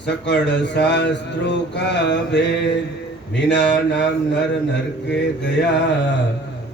सकल शास्त्रों का भेद, बिना नाम नर नर के गया,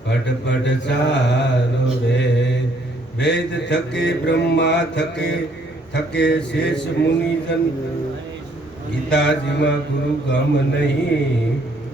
पट पट चारो वेद। वेद थके ब्रह्मा थके, थके शेष मुनिजन, गीता जी में गुरु गम नहीं,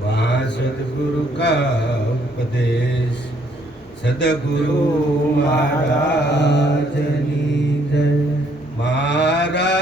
वहाँ सदगुरु का उपदेश। सदगुरु महाराजनी जय। मारा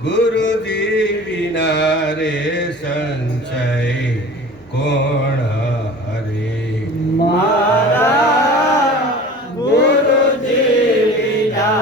गुरुजी विना रे संचय कोण हरे। मारा गुरुजी विना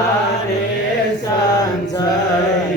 रे संचय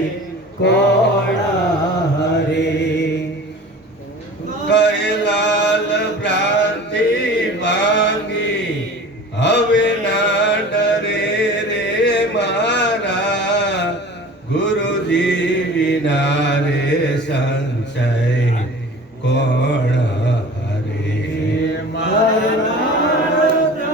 कोण हरे। कैलाल भ्रांति भांगी हवे ना डरे रे मारा, गुरुजी विना रे संशय कोण हरे।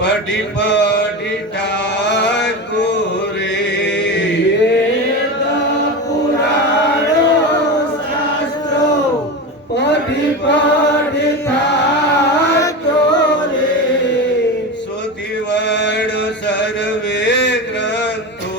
पढ़ी पढ़ी ठाकुरे, वेद पुराणो शास्त्रो पढ़ी पढ़ी ठाकुरे। सोधिवण सर्वे ग्रंथो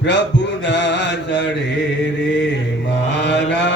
प्रभु ना जड़े रे मारा,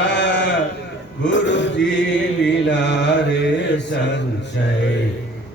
गुरुजी विना रे संशय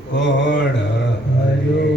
कोण हरे।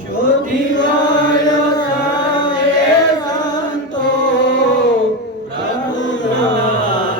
शोधिवायो सर्वे संतो प्रभु ना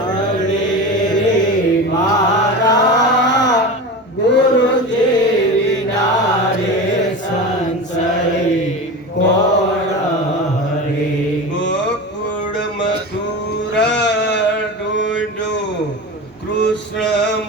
जड़े रे मारा, गुरुजी विना रे संशय कोण हरे। गोकुळ मथुरा ढूंढो, कृष्ण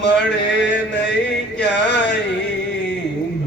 મળે નહીં ક્યાંય।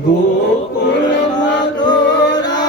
गोकुल मथुरा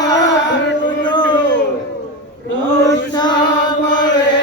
ढूंढो, कृष्ण મળે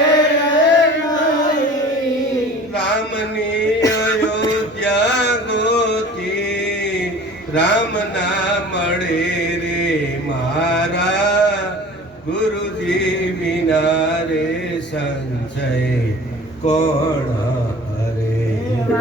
નહીં। રામની અયોધ્યા ગોતી, રામ ના મળે રે મારા, ગુરુજી વિના રે સંશય કોણ હરે।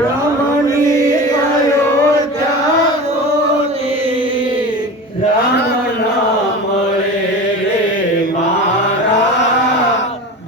રામની અયોધ્યા ગોતી, રામ ના મળે રે મારા,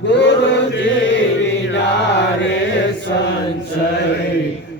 ગુરુજી વિના રે સંશય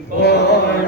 કોણ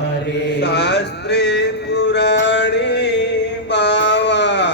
હરે। શાસ્ત્રે પુરાણી બાવા,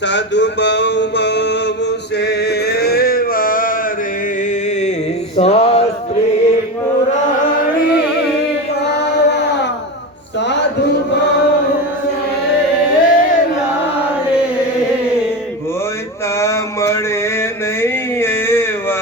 સાધુ બહુ બહુ સેવા રે। શાસ્ત્રી પુરાણી બાવા, સાધુ બહુ સેવા રે। હોયતા મળે નહીં એવા,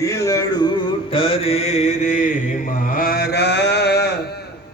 દિલડું ઠરે રે મારા,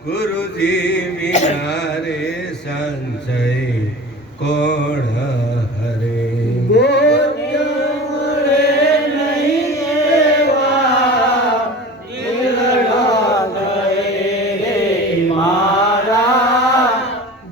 ગુરુજી વિના રે સંશય કોણ હરે। ગોત્ય મળે નહીં એવા, દિલડા ગયે રે મારા,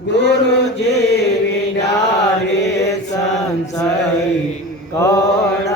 ગુરુજી વિના રે સંશય કોણ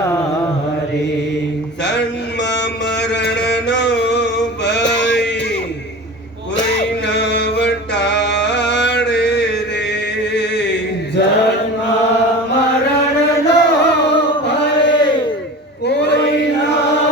હરે। જન્મ મરણનો ભય કોઈ ન વટાળે રે। જન્મ મરણનો ભય કોઈ ન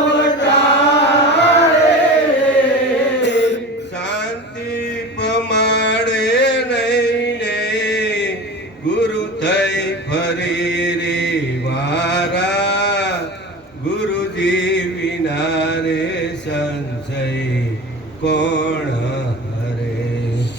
વટાળે રે। શાંતિ પમાડે નહીં રે, ગુરુ થઈ ફરે રે મારા, ગુરુજી વિના રે સંશય કોણ હરે।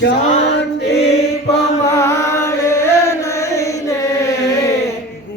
શાંતિ પમાડે નહીં રે,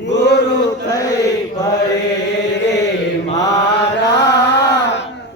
ગુરુ થઈ ફરે રે મારા,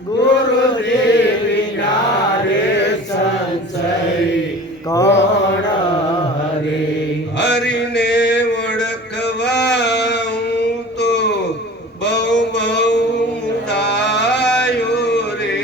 ગુરુજી વિના રે સંશય કોણ હરે હરિને ઓળખવા હું તો બહુ મુદાયો રે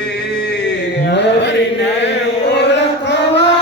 હરિને ઓળખવા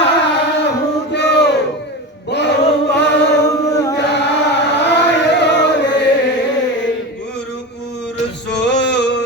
હું તો બહુ જાયો રે ગુરુ પુરુષોત્તમ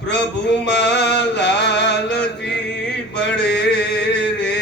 પ્રભુમાં લાલજી પડે રે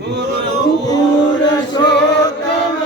ગુરુ પુરુષોત્તમ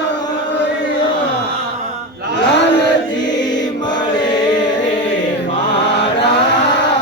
લાલજી મળે રે મારા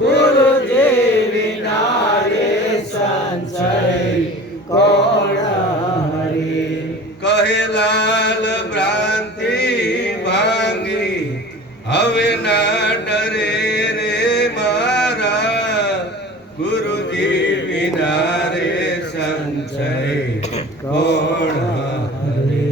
ગુરુજી વિના રે સંશય કોણ હરે કહે લાલ ભ્રાંતિ ભાંગી હવે ના ડરે રે મારા ગુરુજી વિના રે સંશય કોણ હરે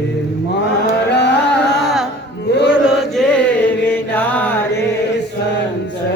મારા ગુરુજી વિના રે સંશય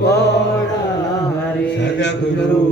કોણ હરે સદગુરુ